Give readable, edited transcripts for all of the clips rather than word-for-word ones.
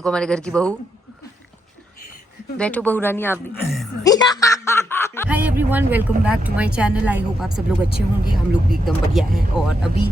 देखो हमारे घर की बहू। बैठो बहू रानी आप भी। Hi everyone, welcome back to my channel. I hope आप सब लोग अच्छे होंगे। हम लोग भी एकदम बढ़िया हैं। और अभी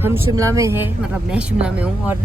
हम शिमला में हैं, मतलब मैं शिमला में हूँ। और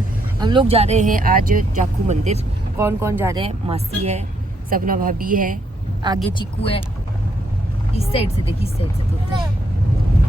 हम लोग जा रहे हैं आज जाखू मंदिर। कौन कौन जा रहे हैं? मासी है, सपना भाभी है, आगे चिक्कू है, इस साइड से देखिए, इस साइड से तो,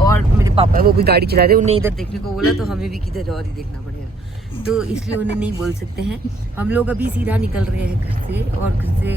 और मेरे पापा है, वो भी गाड़ी चला रहे हैं। उन्हें इधर देखने को बोला तो हमें भी किधर और ही देखना पड़ेगा, तो इसलिए उन्हें नहीं बोल सकते हैं। हम लोग अभी सीधा निकल रहे हैं घर से, और घर से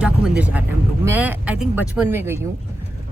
जाखू मंदिर जा रहे हैं हम लोग। मैं आई थिंक बचपन में गई हूँ,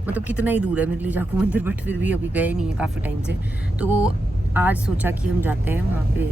मतलब कितना ही दूर है मेरे लिए जाखू मंदिर, बट फिर भी अभी गए नहीं है काफ़ी टाइम से। तो आज सोचा कि हम जाते हैं वहाँ पे,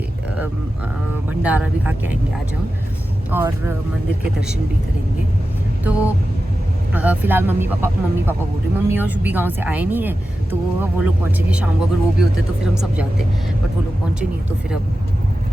भंडारा भी खा के आएंगे आज हम, और मंदिर के दर्शन भी करेंगे। तो फिलहाल मम्मी पापा बोल रहे, मम्मी और शुभी गांव से आए नहीं है, तो वो लोग पहुंचेंगे शाम को। अगर वो भी होते तो फिर हम सब जाते, बट वो लोग पहुंचे नहीं है, तो फिर अब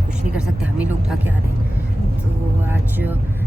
कुछ नहीं कर सकते, हम ही लोग जाके आ रहे हैं। तो आज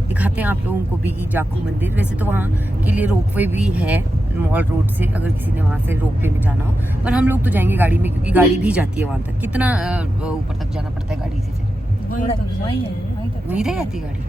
दिखाते हैं आप लोगों को भी जाखू मंदिर। वैसे तो वहाँ के लिए रोपवे भी है मॉल रोड से, अगर किसी ने वहाँ से रोपवे में जाना हो, पर हम लोग तो जाएंगे गाड़ी में, क्योंकि गाड़ी भी जाती है वहाँ तक। कितना ऊपर तक जाना पड़ता है गाड़ी से? फिर वहीं रह जाती है गाड़ी।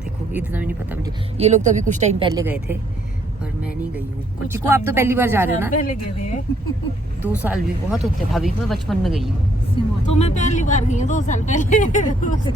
देखो इतना भी नहीं पता मुझे। ये लोग तो अभी कुछ टाइम पहले गए थे, और मैं नहीं गई हूँ। और चिक्कू आप तो पहली बार जा रहे हो ना? पहले गए थे। 2 साल भी बहुत होते भाभी, मैं बचपन में गई हूँ। तो मैं पहली बार गई हूँ 2 साल पहले।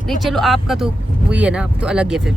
नहीं चलो, आपका तो वही है ना, आप तो अलग है, फिर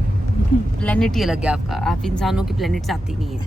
प्लेनेट ही अलग है आपका। आप इंसानों के प्लेनेट से आते नहीं है,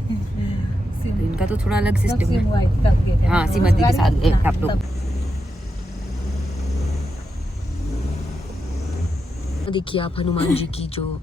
तो इनका तो थोड़ा अलग सिस्टम है। हाँ, सीमंदी के साथ गए आप लोग। देखिए आप हनुमान जी की जो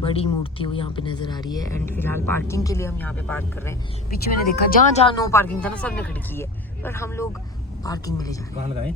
बड़ी मूर्ति वो यहाँ पे नजर आ रही है। एंड फिलहाल पार्किंग के लिए हम यहाँ पे पार्क कर रहे हैं। पीछे मैंने देखा जहाँ जहाँ नो पार्किंग था ना, सबने खड़ी की है, पर हम लोग पार्किंग में ले जा रहे हैं।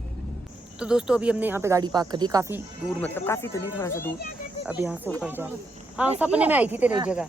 तो दोस्तों अभी हमने यहाँ पे गाड़ी पार्क कर दी, काफी दूर, मतलब काफी तो नहीं, थोड़ा सा दूर। अब यहाँ से ऊपर जा। हाँ, सपने में आई थी तेरे जगह।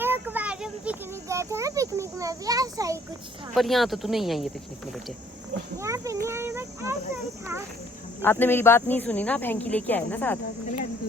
एक बार जब पिकनिक गए थे ना, पिकनिक में भी ऐसा ही कुछ था। पर यहाँ तो तू नहीं आई है पिकनिक में बेटे। यहाँ पे नहीं आए, बस ऐसा ही था। आपने मेरी बात नहीं सुनी ना, आप हैंकी लेके आए ना साथ। अरे रुक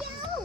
जाओ।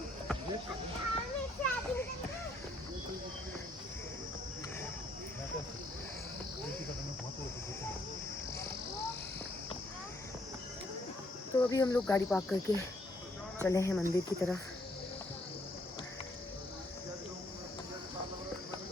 तो अभी हम लोग गाड़ी पार्क करके चले हैं मंदिर की तरफ।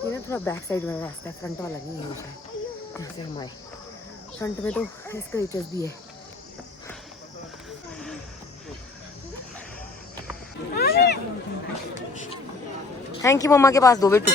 ये ना थोड़ा बैक साइड वाला रास्ता है, फ्रंट वाला नहीं है शायद। यहाँ से हम आए, फ्रंट में तो एस्केलेटर्स भी है। थैंक यू मम्मा के पास दो बेटू।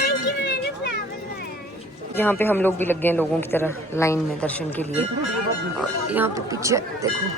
यहाँ पे हम लोग भी लग गए हैं लोगों की तरह लाइन में दर्शन के लिए। और यहाँ पे पीछे देखो,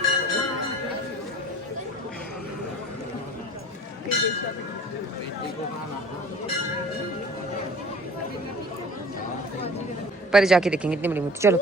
पर जाके देखेंगे इतनी बड़ी मूर्ति। चलो,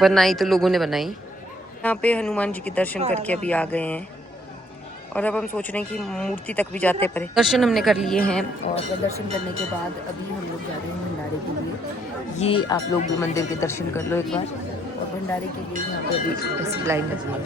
बनाई तो लोगों ने बनाई। यहाँ पे हनुमान जी के दर्शन करके अभी आ गए हैं, और अब हम सोच रहे हैं कि मूर्ति तक भी जाते पड़े। दर्शन हमने कर लिए हैं, और दर्शन करने के बाद अभी हम लोग जा रहे हैं भंडारे के लिए। ये आप लोग भी मंदिर के दर्शन कर लो एक बार, और भंडारे के लिए यहाँ पे अभी ऐसी लाइन लगी है।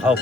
खाओ।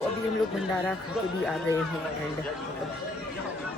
अभी हम लोग भंडारा खा के भी आ गए हैं। एंड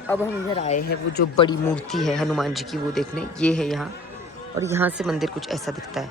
अब हम इधर आए हैं वो जो बड़ी मूर्ति है हनुमान जी की, वो देखने। ये है यहाँ, और यहाँ से मंदिर कुछ ऐसा दिखता है।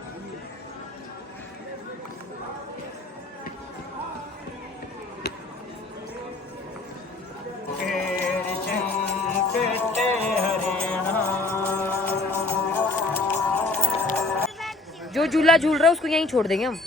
जो झूला झूल रहा है उसको यहीं छोड़ देंगे हम।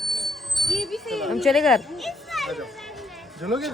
हम चले घर। चलोगे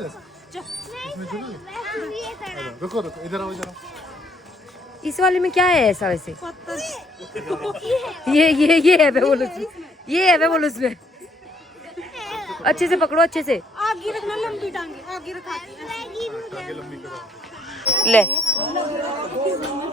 रुको इधर आओ, इधर आओ। इस वाले में क्या है ऐसा? वैसे ये है वे बोलो, ये है वे बोलो उसमें। अच्छे से पकड़ो, अच्छे से। आगे रखना, लंबी टांगे आगे रखा। ले,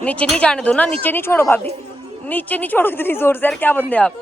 नीचे नहीं जाने दो ना, नीचे नहीं छोड़ो भाभी, नीचे नहीं छोड़ो इतनी जोर से। यार क्या बंदे आप।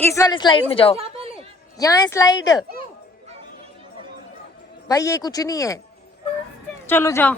इस वाले स्लाइड में जाओ, यहाँ है स्लाइड। भाई ये कुछ नहीं है, चलो जाओ।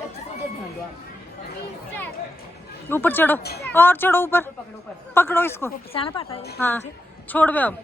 ऊपर चढ़ो और चढ़ो ऊपर, पकड़ो इसको। हाँ छोड़ बे अब।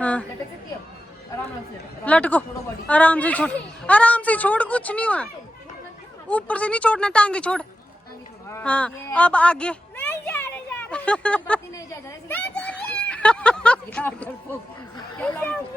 हाँ लटको, आराम से छोड़, आराम से छोड़, कुछ नहीं हुआ। ऊपर से नहीं छोड़ना, टांगे छोड़। हाँ अब आगे।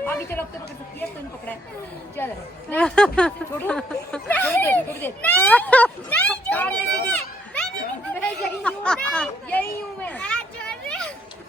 आगे चलो, अब तो पकड़ सकती है, तो पकड़ा है। चल छोड़ो, छोड़ दे। यही हूँ मैं,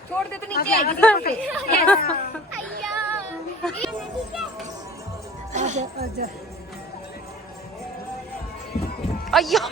छोड़ दे तो नीचे आएगी। छोड़ दे। अय्यो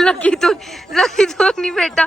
लकी तो नहीं बेटा।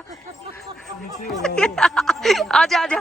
आजा आजा।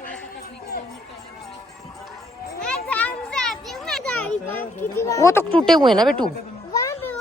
वो तो टूटे हुए हैं ना बेटू,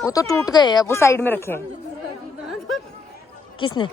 वो तो टूट गए हैं, वो साइड में रखे हैं। किसने?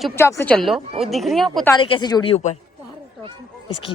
चुपचाप से चल लो। वो दिख रही है आपको तारे कैसे जोड़ी ऊपर इसकी?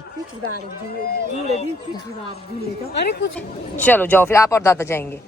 अरे कुछ चलो जाओ फिर, आप और दादा जाएंगे,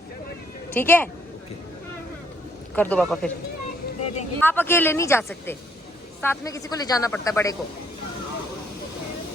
ठीक है? कर दो पापा फिर। आप अकेले नहीं जा सकते, साथ में किसी को ले जाना पड़ता है, बड़े को।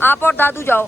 आप और दादू जाओ।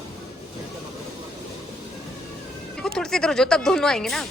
देखो थोड़ी सी इधर हो जाओ, तब दोनों आएंगे ना।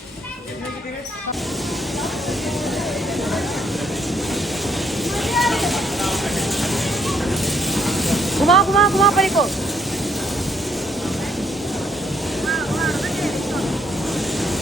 घुमाओ घुमाओ घुमाओ परी को।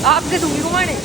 आपके दूंगी घुमाने।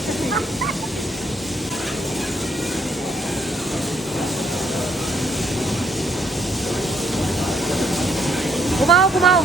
घुमाओ घुमाओ।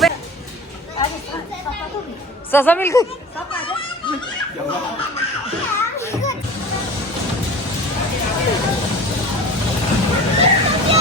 ससा मिल गई।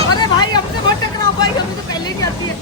अरे भाई हमसे बहुत टकराओ भाई, हमें तो पहले नहीं आती है।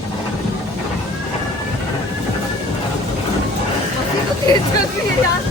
तो तेज चल रही है यार।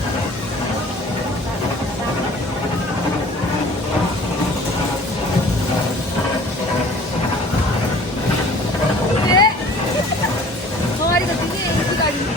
हमारी गति नहीं है इसी गाड़ी में।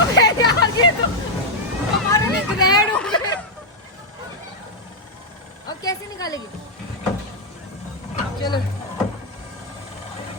अबे यार ये तो हमारे लिए ग्रैंड हो गए। अब कैसे निकालेगी? चलो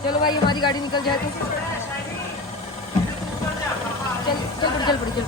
चलो भाई, हमारी गाड़ी निकल जाए तो चल पड़ी। ये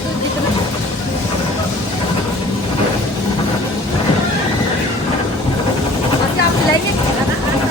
तो जितना अच्छा आप खिलाएंगे।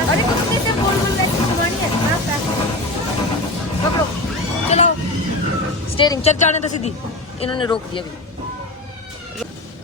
अरे कुछ नहीं, सिर्फ बोल वैसे घुमानी है। पकड़ो, चलो स्टीयरिंग, चल जाने तो सीधी। इन्होंने रोक दिया अभी।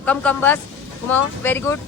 कम बस, घुमाओ, वेरी गुड।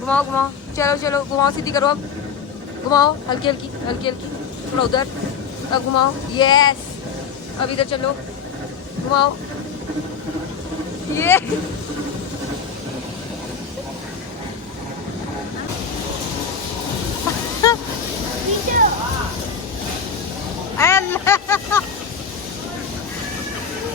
घुमाओ, चलो घुमाओ, सीधी करो अब। घुमाओ, हल्की थोड़ा उधर, अब घुमाओ, यस। अब इधर चलो, घुमाओ, ये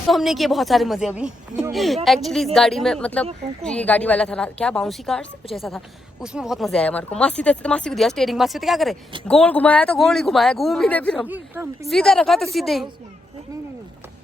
तो हमने किए बहुत सारे मजे अभी। एक्चुअली इस गाड़ी में, मतलब जो ये गाड़ी वाला था ना, क्या बाउंसी कार्स कुछ ऐसा था, उसमें बहुत मजा आया हमारे को। मासी तो मासी को दिया स्टीयरिंग, मासी तो क्या करे, गोल घुमाया तो गोल ही घुमाया, घूम ही नहीं, फिर हम सीधा रखा तो सीधे ही।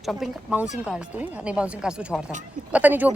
जंपिंग बाउंसिंग कार्स तो नहीं, बाउंसिंग कार्स कुछ और था, पता नहीं, जो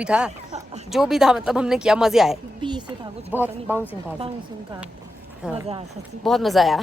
भी था मतलब हमने किया, मजे आए बहुत। बाउंसिंग कार बहुत मजा आया।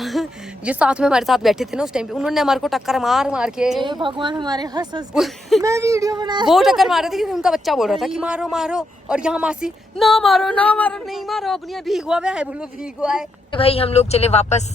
जो साथ में हमारे साथ बैठे थे ना उस टाइम पे, उन्होंने हमारे को टक्कर मार के, भगवान हमारे हंस के मैं वीडियो बना, वो टक्कर मार रहे थे क्योंकि उनका बच्चा बोल रहा था कि मारो, और यहाँ मासी ना मारो, नहीं मारो, अपनी भीग हुआ है, बोलो भीग हुआ है। भाई हम लोग चले वापस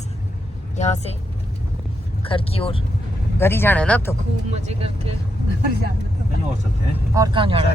यहाँ से घर की ओर। घर ही जाना है ना अब तो, खूब मजे करके घर जाना और कहाँ जाना है?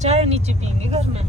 चाय नीचे पियेंगे घर में।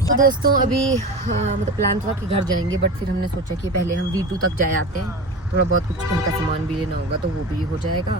तो दोस्तों अभी मतलब प्लान था कि घर जाएंगे, बट फिर हमने सोचा कि पहले हम V2 तक जाए आते हैं, थोड़ा बहुत कुछ घर का सामान भी लेना होगा तो वो भी हो जाएगा।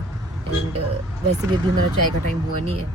एंड वैसे भी अभी मेरा चाय का टाइम हुआ नहीं है,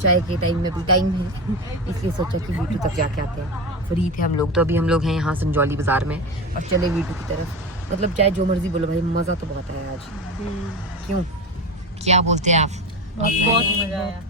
चाय के टाइम में भी टाइम है, इसलिए सोचा कि V2 तक जाके आते हैं। फ्री थे हम लोग, तो अभी हम लोग हैं यहाँ संजौली बाजार में और चले V2 की तरफ। मतलब चाहे जो मर्जी बोलो भाई, मज़ा तो बहुत आया आज। क्यों, क्या बोलते हैं आप? बहुत मजा आया।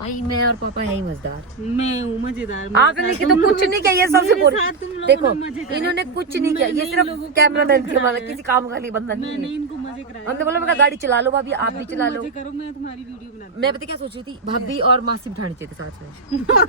भाई मैं और पापा है ही मजेदार। मैं हूँ मजेदार। आपने तो कुछ नहीं किया, ये सबसे मेरे बोल साथ तुम लोगों देखो ने मजे करे। इन्होंने कुछ नहीं किया, ये सिर्फ कैमरा मैन थी हमारा, किसी काम का नहीं बंदा नहीं मैंने है। इनको मजे कराए। हमने बोला मैं गाड़ी चला लो भाभी, आप भी चला लो। मजे करो, मैं तुम्हारी वीडियो बना मैं पता क्या सोच रही थी, भाभी और मासी बिठाने चाहिए थे साथ में।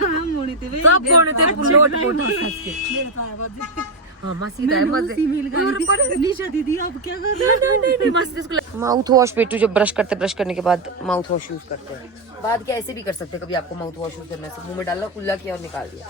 हम होने थे वे। सब होने थे लोट पोट हंस के। हाँ मासी का मजे। निशा दीदी अब क्या कर रहे हो? माउथ वॉश पेटू जब ब्रश करने के बाद माउथ वॉश यूज करते हैं। बाद क्या ऐसे भी कर सकते हैं, कभी आपको माउथ वॉश यूज करना है, मुंह में डाला, कुल्ला किया और निकाल दिया।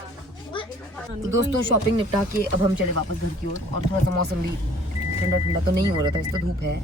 तो दोस्तों शॉपिंग निपटा के अब हम चले वापस घर की ओर। और थोड़ा सा मौसम भी ठंडा ठंडा तो नहीं हो रहा था, इस तो धूप है,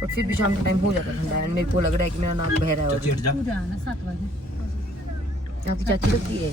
बट फिर भी शाम का टाइम हो जाता ठंडा है। मेरे को लग रहा है कि मेरा नाक बह रहा है। और आपकी चाची लगती है।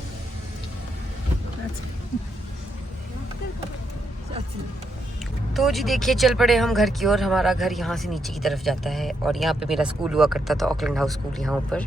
तो जी देखिए चल पड़े हम घर की ओर। हमारा घर यहाँ से नीचे की तरफ जाता है और यहाँ पे मेरा स्कूल हुआ करता था, ऑकलैंड हाउस स्कूल यहाँ ऊपर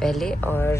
पहले। और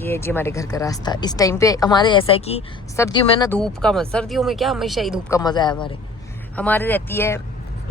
ये जी हमारे घर का रास्ता। इस टाइम पे हमारे ऐसा है कि सर्दियों में ना धूप का मजा, सर्दियों में क्या हमेशा ही धूप का मजा है हमारे रहती है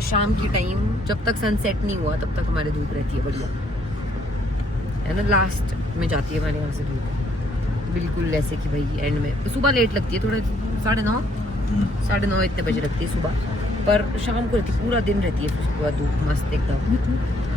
शाम की टाइम, जब तक सनसेट नहीं हुआ तब तक हमारे धूप रहती है बढ़िया, है ना। लास्ट में जाती है हमारे यहाँ से धूप, बिल्कुल ऐसे कि भाई एंड में। सुबह लेट लगती है थोड़ा, 9:30 इतने बजे लगती है सुबह, पर शाम को रहती है, पूरा दिन रहती है। फिर उसके बाद धूप मस्त एकदम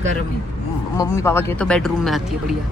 गर्म। मम्मी पापा के तो बेडरूम में आती है बढ़िया।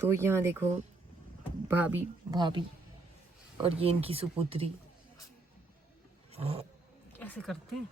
तो यहाँ देखो भाभी और ये इनकी सुपुत्री। कैसे करते हैं?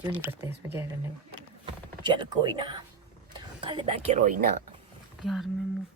क्यों नहीं करते, इसमें क्या है करने को। चल कोई ना, कल बैठे रोई ना यार मैं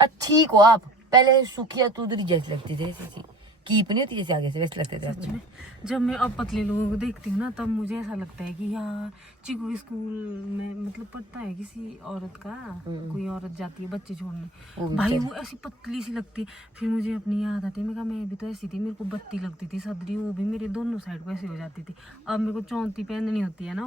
अच्छी को आप पहले सुखिया तुदरी जैसी लगती थी, ऐसी कीप नहीं होती जैसे आगे से वैसे लगते थे आपको। जब मैं अब पतले लोगों को देखती हूँ ना, तब मुझे ऐसा लगता है कि यार चिकू स्कूल में मतलब पढ़ता है किसी औरत का, कोई औरत जाती है बच्चे छोड़ने, भाई वो ऐसी पतली सी लगती है। फिर मुझे अपनी याद आती है, मैं कहा मैं भी तो ऐसी थी, मेरे को बत्ती लगती थी सदरी, वो भी मेरे दोनों साइड को ऐसे हो जाती थी। अब मेरे को 34 पहननी होती है ना,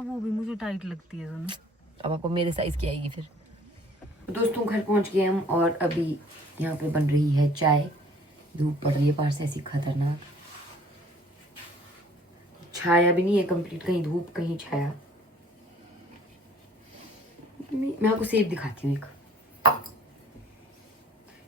वो भी मुझे टाइट लगती है दोनों। अब आपको मेरे साइज की आएगी फिर। दोस्तों घर पहुंच गए हम और अभी यहाँ पे बन रही है चाय। धूप पड़ रही है बाहर से ऐसी खतरनाक, छाया भी नहीं है कंप्लीट, कहीं धूप कहीं छाया। मैं आपको सेब दिखाती हूँ एक,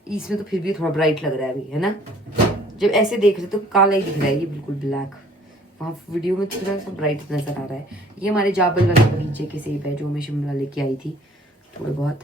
इसमें तो फिर भी थोड़ा ब्राइट लग रहा है अभी, है ना। जब ऐसे देख रहे तो काला ही दिख रहा है, ये बिल्कुल ब्लैक। वहाँ वीडियो में थोड़ा सा ब्राइट नजर आ रहा है। ये हमारे जाबल वाले बगीचे के सेब है जो मैं शिमला लेके आई थी थोड़े बहुत,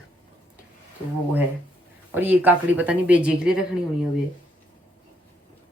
तो वो है। और ये काकड़ी पता नहीं बेचे के लिए रखनी होनी है अभी।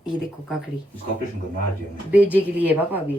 ये देखो काकड़ी, इसका ऑपरेशन करना आज है, बेचे के लिए पापा अभी।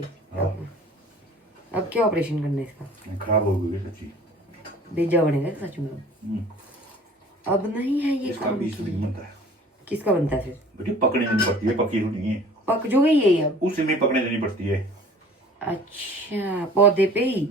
अब क्या ऑपरेशन करना है इसका, खराब हो गई सच्ची, बेजा बनेगा सच में। अब नहीं है ये इसका बीज नहीं बनता है। किसका बनता है फिर? बेटी पकड़ने देनी पड़ती है, पकी नहीं है, पक जो गई है ये अब, उसी में पकड़ने देनी पड़ती है। अच्छा पौधे पे ही,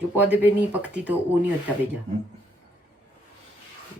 जो पौधे पे नहीं पकती तो वो नहीं होता बेजा।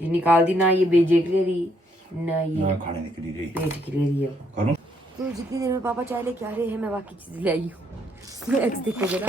ये निकाल दी ना, ये बेजे के लिए रही ना, ये खाने के लिए पेट के लिए रही है। करो तो जितनी देर में पापा चाय लेके आ रहे हैं मैं बाकी चीजें ले आई हूँ। एक्स देखो जरा,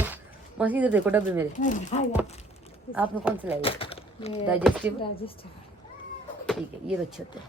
मासी इधर देखो डब्बे मेरे। आपने कौन से लाए? डाइजेस्टिव। ठीक है ये तो अच्छे होते हैं।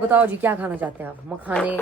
बताओ जी क्या खाना चाहते हैं आप? मखाने,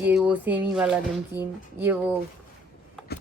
ये वो सेमी वाला नमकीन, ये वो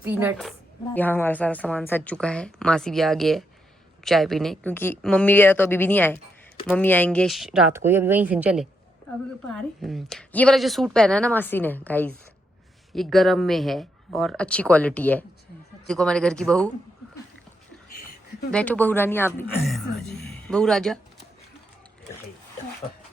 पीनट्स। यहाँ हमारा सारा सामान सज चुका है। मासी भी आ गई है चाय पीने, क्योंकि मम्मी वगैरह तो अभी भी नहीं आए, मम्मी आएंगे रात को ही, अभी वहीं से चले। ये वाला जो सूट पहना है ना मासी ने गाइस, ये गरम में है और अच्छी क्वालिटी है। देखो हमारे घर की बहू, बैठो बहू रानी, आप भी बहू राजा।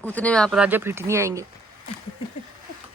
उतने में आप राजा फिट नहीं आएंगे,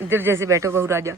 इधर जैसे बैठो बहू राजा।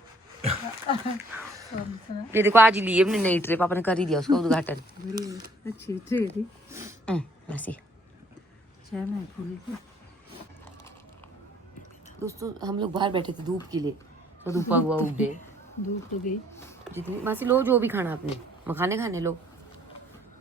ये देखो आज लिए हमने नई ट्रे, पापा ने कर ही दिया उसका उद्घाटन। अच्छी ट्रे थी मासी। दोस्तों हम लोग बाहर बैठे थे धूप के लिए, तो धूपा हुआ उड़े, धूप तो गई जितनी। मासी लो जो भी खाना आपने, मखाने खाने लो।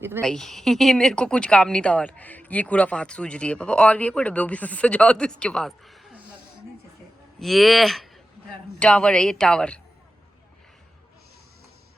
ये तो भाई ये मेरे को कुछ काम नहीं था। और ये खुराफात सूझ रही है पापा, और भी है कोई डब्बे भी सजाओ तो इसके पास। ये टावर है, ये टावर।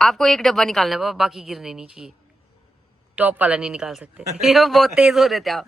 आपको एक डब्बा निकालना है पापा, बाकी गिरने नहीं चाहिए। टॉप वाला नहीं निकाल सकते ये बहुत तेज हो रहे थे आप।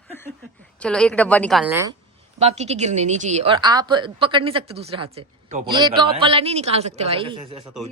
चलो एक डब्बा निकालना है, बाकी के गिरने नहीं चाहिए। और आप पकड़ नहीं सकते दूसरे हाथ से, ये टॉप वाला नहीं निकाल सकते भाई।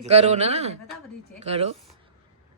करो ना, करो।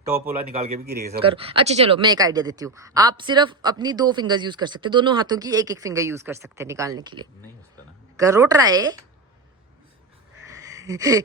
टॉप वाला निकाल के भी गिरेगा सब। करो। अच्छा चलो मैं एक आइडिया देती हूँ, आप सिर्फ अपनी 2 फिंगर्स यूज कर सकते, दोनों हाथों की एक एक फिंगर यूज कर सकते हैं निकालने के लिए। नहीं होता ना। करो ट्राई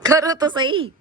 करो तो सही।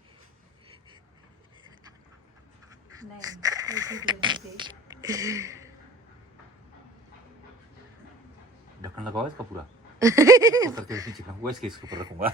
ढक्कन लगाओ इसका पूरा करके नीचे वो इसके ऊपर रखूंगा।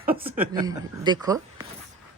देखो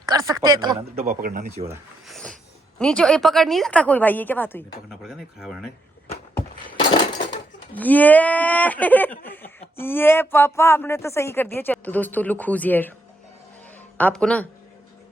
कर सकते तो। डब्बा पकड़ना नीचे वाला, नीचे ये पकड़ नहीं सकता कोई भाई, ये क्या बात हुई? पकड़ना पड़ेगा नहीं खराब होने। ये पापा आपने तो सही कर दिया। तो दोस्तों लुक हुज हियर, आपको ना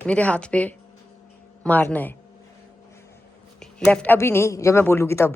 मेरे हाथ पे मारना है लेफ्ट, अभी नहीं जब मैं बोलूंगी तब,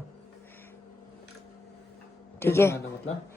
ठीक है? मतलब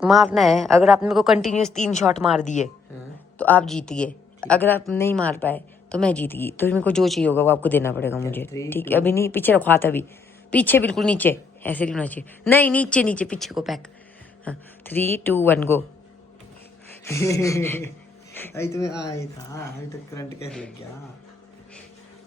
मारना है। अगर आपने मेरे को कंटिन्यूअस 3 शॉट मार दिए तो आप जीत गए, अगर आप नहीं मार पाए तो मैं जीत गई। तो मेरे को जो चाहिए होगा वो आपको देना पड़ेगा मुझे, ठीक है? अभी नहीं, पीछे रखो हाथ, अभी पीछे बिल्कुल नीचे, ऐसे नहीं होना चाहिए, नहीं नीचे नीचे पीछे को पैक। हाँ 3 2 1 गो। अभी तुम्हें आया था, अभी तक करंट कैसे लग गया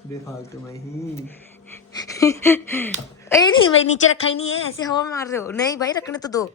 बेफालतू में ही। ए नहीं भाई नीचे रखा ही नहीं है, ऐसे हवा मार रहे हो। नहीं भाई रखने तो दो।